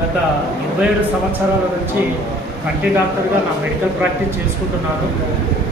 గత 27 సంవత్సరాల నుంచి కంటి డాక్టర్గా నా మెడికల్ ప్రాక్టీస్ చేసుకుంటున్నాను.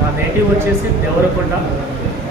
నా నేటివ్ వచ్చేసి దేవరకొండలో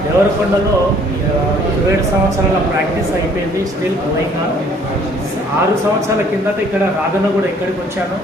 27 సంవత్సరాల ప్రాక్టీస్ అయిపోయింది. Still going on. 6 సంవత్సరాల కిందట ఇక్కడ రాగన్నగూడ ఇక్కడికి వచ్చాను.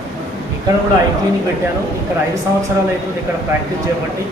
ఇక్కడ కూడా ఐ క్లినిక్ పెట్టాను. ఇక్కడ 5 సంవత్సరాలు అవుతుంది ఇక్కడ ప్రాక్టీస్ చేయబట్టి.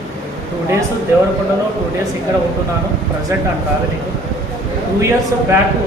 2 డేస్ దేవరకొండలో, 2 డేస్ ఇక్కడ ఉంటున్నాను. ప్రజెంట్ ఆ ట్రావెలింగ్. 2 ఇయర్స్ బ్యాక్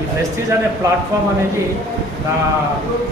ఈ వెస్టీజ్ అనే ప్లాట్ఫామ్ అనేది నా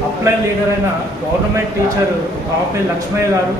అప్లైన్ లీడర్ అయిన గవర్నమెంట్ టీచర్ కాంపల్లి లక్ష్మయ్య గారు,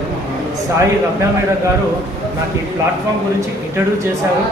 సాయి రమ్య మేడం గారు నాకు ఈ ప్లాట్ఫామ్ గురించి ఇంట్రడ్యూస్ చేశారు.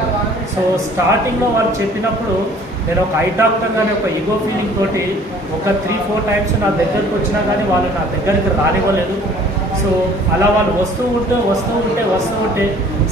సో స్టార్టింగ్లో వాళ్ళు చెప్పినప్పుడు నేను ఒక ఐ డాక్టర్గానే ఒక ఈగో ఫీలింగ్ తోటి ఒక 3-4 టైమ్స్ నా దగ్గరికి వచ్చినా కానీ వాళ్ళు నా దగ్గరికి రానివ్వలేదు. సో అలా వాళ్ళు వస్తూ ఉంటే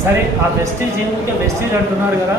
సరే ఆ వెస్టీజ్ ఏముంటే వెస్టీజ్ అంటున్నారు కదా,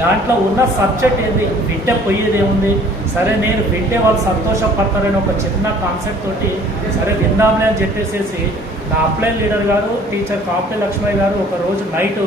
దాంట్లో ఉన్న సబ్జెక్ట్ ఏంది, వింటే పోయేది ఏముంది, సరే నేను వింటే వాళ్ళు సంతోషపడతారని ఒక చిన్న కాన్సెప్ట్ తోటి సరే విందాంలే అని చెప్పేసి నా అప్లైన్ లీడర్ గారు టీచర్ కాంపల్లి లక్ష్మయ్య గారు ఒక రోజు నైట్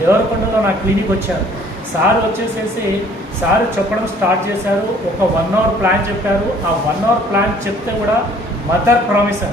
దేవరకొండలో నా క్లినిక్ వచ్చారు. సార్ వచ్చేసేసి సార్ చెప్పడం స్టార్ట్ చేశారు. ఒక 1 అవర్ ప్లాన్ చెప్పారు. ఆ 1 అవర్ ప్లాన్ చెప్తే కూడా మదర్ ప్రామిస్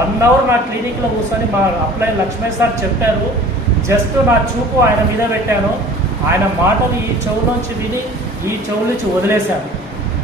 1 అవర్ నా క్లినిక్లో కూర్చొని మా అప్లైన్ లక్ష్మయ్య సార్ చెప్పారు. జస్ట్ నా చూపు ఆయన మీద పెట్టాను. ఆయన మాటలు ఈ చెవులోంచి విని ఈ చెవులోంచి వదిలేశాను.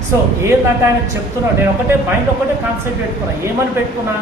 సో ఏంటంటే ఆయన చెప్తున్నాడు, నేను మైండ్ ఒకటే కాన్సెప్ట్ పెట్టుకున్నా. ఏమని పెట్టుకున్నా,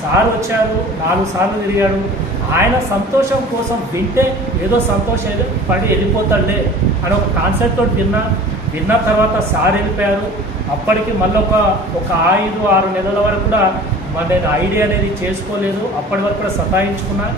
సార్ వచ్చారు, 4 సార్లు తిరిగాడు, ఆయన సంతోషం కోసం వింటే ఏదో సంతోషం పడి వెళ్ళిపోతాడులే అని ఒక కాన్సెప్ట్ తోటి విన్న తర్వాత సార్ వెళ్ళిపోయారు. అప్పటికి మళ్ళీ ఒక 5-6 నెలల వరకు కూడా నేను ఐడి అనేది చేసుకోలేదు. అప్పటి వరకు కూడా సతాయించుకున్నా.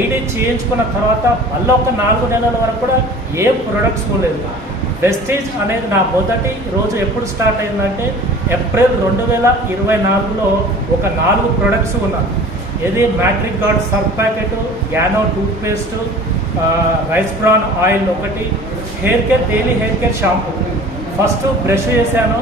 ఐడి చేయించుకున్న తర్వాత మళ్ళీ ఒక 4 నెలల వరకు కూడా ఏం ప్రొడక్ట్స్ పోలేదు. వెస్టీజ్ అనేది నా మొదటి రోజు ఎప్పుడు స్టార్ట్ అయిందంటే ఏప్రిల్ 2024లో ఒక 4 ప్రొడక్ట్స్ ఉన్నాను. ఇది మ్యాట్రిక్ గార్డ్ సర్ఫ్ ప్యాకెట్, గ్యానో టూత్పేస్ట్, రైస్ బ్రాన్ ఆయిల్ ఒకటి, hair care daily hair care shampoo. First brush చేశాను,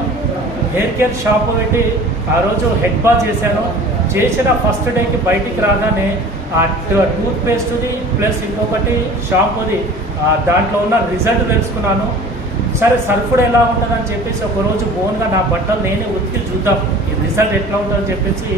హెయిర్ కేర్ షాంపూ పెట్టి ఆ రోజు హెడ్ బాత్ చేశాను. చేసిన ఫస్ట్ డేకి బయటికి రాగానే ఆ టూత్పేస్ట్ది ప్లస్ ఇంకొకటి షాంపూది దాంట్లో ఉన్న రిజల్ట్ తెలుసుకున్నాను. సరే సర్ఫుడ్ ఎలా ఉంటుందని చెప్పేసి ఒకరోజు బోన్గా నా బట్టలు నేనే ఉతికి చూద్దాం ఈ రిజల్ట్ ఎట్లా ఉంటుందని చెప్పేసి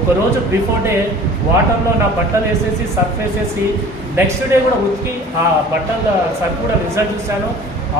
ఒకరోజు బిఫోర్ డే వాటర్లో నా బట్టలు వేసేసి సర్ఫ్ వేసేసి నెక్స్ట్ డే కూడా ఉతికి ఆ బట్టల సర్ఫ్ కూడా రిజల్ట్ చూశాను.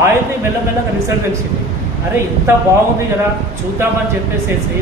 ఆయిల్ని మెల్లమెల్లగా రిజల్ట్ తెలిసింది. అరే ఇంత బాగుంది కదా చూద్దామని చెప్పేసి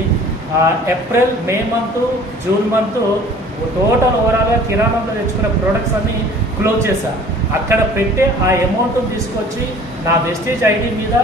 April, May month, June month total ఓవరాల్గా కిరాణంలో తెచ్చుకునే ప్రోడక్ట్స్ అన్నీ క్లోజ్ చేశాను. అక్కడ పెట్టే ఆ అమౌంట్ని తీసుకొచ్చి నా వెస్టీజ్ ఐడి మీద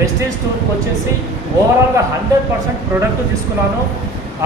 వెస్టీజ్ టూర్కి వచ్చేసి ఓవరాల్గా 100% ప్రోడక్ట్ తీసుకున్నాను.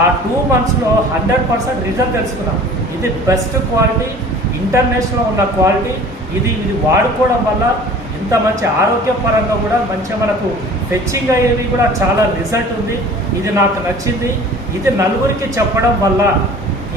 ఆ 2 మంత్స్లో 100% రిజల్ట్ తెలుసుకున్నాను. ఇది బెస్ట్ క్వాలిటీ, ఇంటర్నేషనల్ ఉన్న క్వాలిటీ. ఇది వాడుకోవడం వల్ల ఇంత మంచి ఆరోగ్యపరంగా కూడా మంచిగా మనకు ఫెచ్చింగ్ అయ్యేది కూడా చాలా రిజల్ట్ ఉంది. ఇది నాకు నచ్చింది. ఇది నలుగురికి చెప్పడం వల్ల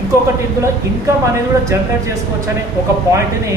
ఇంకొకటి ఇందులో ఇన్కమ్ అనేది కూడా జనరేట్ చేసుకోవచ్చు అనే ఒక పాయింట్ని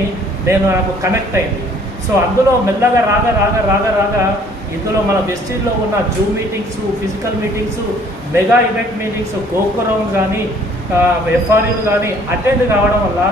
నాకు కనెక్ట్ అయింది. సో అందులో మెల్లగా రాగా ఇందులో మన వెస్టీజ్లో ఉన్న Zoom meetings, physical meetings, mega event meetings, గోకురం కానీ ఎఫ్ఆర్యూలు కానీ అటెండ్ కావడం వల్ల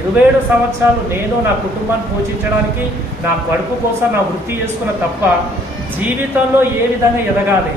27 సంవత్సరాలు నేను నా కుటుంబాన్ని పోషించడానికి నా కడుపు కోసం నా వృత్తి చేసుకున్న తప్ప జీవితంలో ఏ విధంగా ఎదగాలి,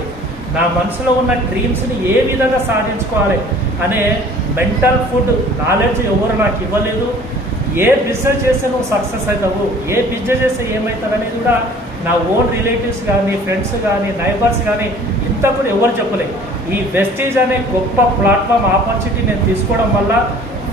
నా మనసులో ఉన్న డ్రీమ్స్ని ఏ విధంగా సాధించుకోవాలి అనే మెంటల్ ఫుడ్ నాలెడ్జ్ ఎవరు నాకు ఇవ్వలేదు. ఏ బిజినెస్ చేస్తే నువ్వు సక్సెస్ అవుతావు, ఏ బిజినెస్ చేస్తే ఏమవుతుంది అనేది కూడా నా ఓన్ రిలేటివ్స్ కానీ ఫ్రెండ్స్ కానీ నైబర్స్ కానీ ఇంత కూడా ఎవరు చెప్పలేదు. ఈ వెస్టీజ్ అనే గొప్ప ప్లాట్ఫామ్ ఆపర్చునిటీ నేను తీసుకోవడం వల్ల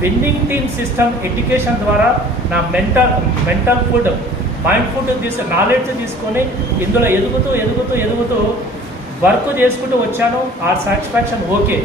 విన్నింగ్ టీమ్ సిస్టమ్ ఎడ్యుకేషన్ ద్వారా నా mental food, mind food knowledge తీసుకొని ఇందులో ఎదుగుతూ వర్క్ చేసుకుంటూ వచ్చాను. ఆ సాటిస్ఫాక్షన్ ఓకే.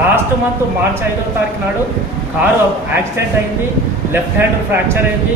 లాస్ట్ మంత్ మార్చి 5వ తారీఖు నాడు కారు యాక్సిడెంట్ అయింది. లెఫ్ట్ హ్యాండ్ ఫ్రాక్చర్ అయింది,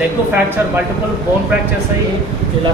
leg fracture, multiple bone fractures అయ్యి ఇలా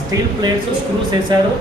స్టీల్ ప్లేట్స్ స్క్రూస్ వేశారు.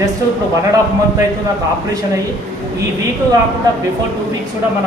జస్ట్ ఇప్పుడు 1.5 మంత్ అయితే నాకు ఆపరేషన్ అయ్యి ఈ వీక్ కాకుండా బిఫోర్ 2 వీక్స్ కూడా మన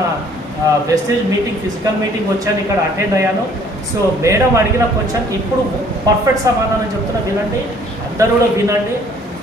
వెస్టేజ్ మీటింగ్, ఫిజికల్ మీటింగ్ వచ్చాను, ఇక్కడ అటెండ్ అయ్యాను. సో మేడం అడిగిన క్వశ్చన్ ఇప్పుడు పర్ఫెక్ట్ సమాధానం చెప్తున్నా, వినండి, అందరూ కూడా వినండి.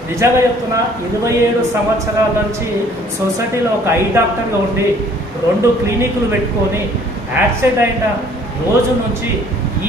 నిజంగా చెప్తున్నా, 27 సంవత్సరాల నుంచి సొసైటీలో ఒక ఐ డాక్టర్గా ఉండి 2 క్లినిక్లు పెట్టుకొని యాక్సిడెంట్ అయిన రోజు నుంచి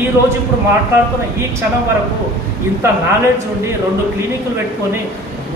ఈ రోజు ఇప్పుడు మాట్లాడుతున్న ఈ క్షణం వరకు ఇంత నాలెడ్జ్ ఉండి 2 క్లినిక్లు పెట్టుకొని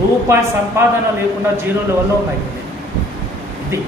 రూపాయి సంపాదన లేకుండా 0 లెవెల్లో ఉన్నాయి. ఇది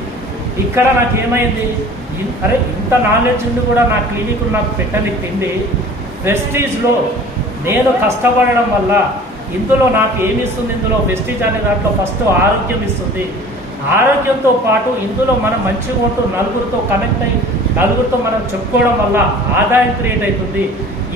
ఇక్కడ నాకు ఏమైంది, అరే ఇంత నాలెడ్జ్ ఉండి కూడా నా క్లినిక్ నాకు పెట్టని తిండి వెస్టీజ్లో నేను కష్టపడడం వల్ల ఇందులో నాకు ఏమి ఇస్తుంది, ఇందులో వెస్టీజ్ అనే దాంట్లో ఫస్ట్ ఆరోగ్యం ఇస్తుంది. ఆరోగ్యంతో పాటు ఇందులో మనం మంచిగా ఉంటూ నలుగురితో కనెక్ట్ అయ్యి నలుగురితో మనం చెప్పుకోవడం వల్ల ఆదాయం క్రియేట్ అవుతుంది.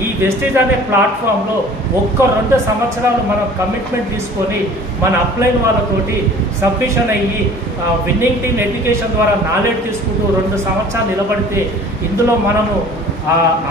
ఈ వెస్టీజ్ అనే ప్లాట్ఫామ్లో 1-2 సంవత్సరాలు మనం కమిట్మెంట్ తీసుకొని మన అప్లైన్ వాళ్ళతోటి సబ్మిషన్ అయ్యి విన్నింగ్ టీమ్ ఎడ్యుకేషన్ ద్వారా నాలెడ్జ్ తీసుకుంటూ 2 సంవత్సరాలు నిలబడితే ఇందులో మనము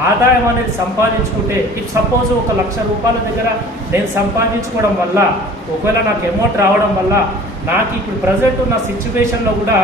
ఆదాయం అనేది సంపాదించుకుంటే, ఇఫ్ సపోజ్ 1 లక్ష రూపాయల దగ్గర నేను సంపాదించుకోవడం వల్ల ఒకవేళ నాకు అమౌంట్ రావడం వల్ల నాకు ఇప్పుడు ప్రజెంట్ ఉన్న సిచ్యువేషన్లో కూడా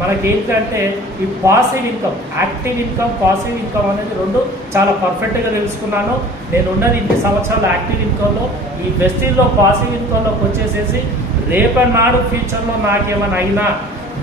మనకి ఏంటంటే ఈ passive income, active income, passive income అనేది 2 చాలా పర్ఫెక్ట్గా తెలుసుకున్నాను. నేను ఉన్నది ఇన్ని సంవత్సరాలు యాక్టివ్ ఇన్కమ్లో, ఈ వెస్టీజ్లో పాసివ్ ఇన్కమ్లోకి వచ్చేసేసి రేపన్నాడు ఫ్యూచర్లో నాకేమైనా అయినా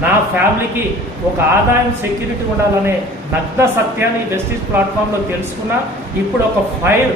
నా ఫ్యామిలీకి ఒక ఆదాయం సెక్యూరిటీ ఉండాలనే నగ్న సత్యాన్ని వెస్టీజ్ ప్లాట్ఫామ్లో తెలుసుకున్నా. ఇప్పుడు ఒక ఫైల్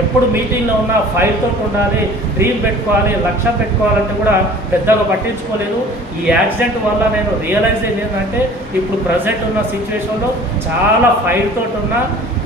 ఎప్పుడు మీటింగ్లో ఉన్న ఫైల్తో ఉండాలి, డ్రీమ్ పెట్టుకోవాలి, లక్ష్యం పెట్టుకోవాలంటే కూడా పెద్దగా పట్టించుకోలేదు. ఈ యాక్సిడెంట్ వల్ల నేను రియలైజ్ అయ్యింది ఏంటంటే ఇప్పుడు ప్రజెంట్ ఉన్న సిచ్యువేషన్లో చాలా ఫైల్తో ఉన్నా,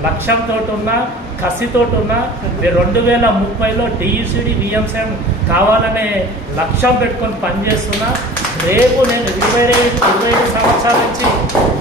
లక్ష్యంతో ఉన్నా, కసితో ఉన్నా 2030లో డియూసిడి విఎంసీఎం కావాలనే లక్ష్యం పెట్టుకొని పనిచేస్తున్నా. రేపు నేను 25 సంవత్సరాల నుంచి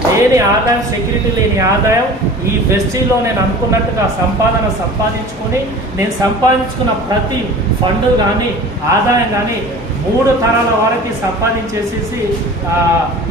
లేని ఆదాయం, సెక్యూరిటీ లేని ఆదాయం ఈ వెస్టీజ్లో నేను అనుకున్నట్టుగా సంపాదించుకొని నేను సంపాదించుకున్న ప్రతి ఫండ్ కానీ ఆదాయం కానీ 3 తరాల వారికి సంపాదించేసేసి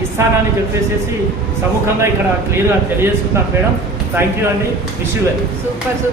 ఇస్తానని చెప్పేసి సముఖంగా ఇక్కడ క్లియర్గా తెలియజేస్తున్నాను మేడం. థ్యాంక్ యూ అండి. Wish you well. సూపర్.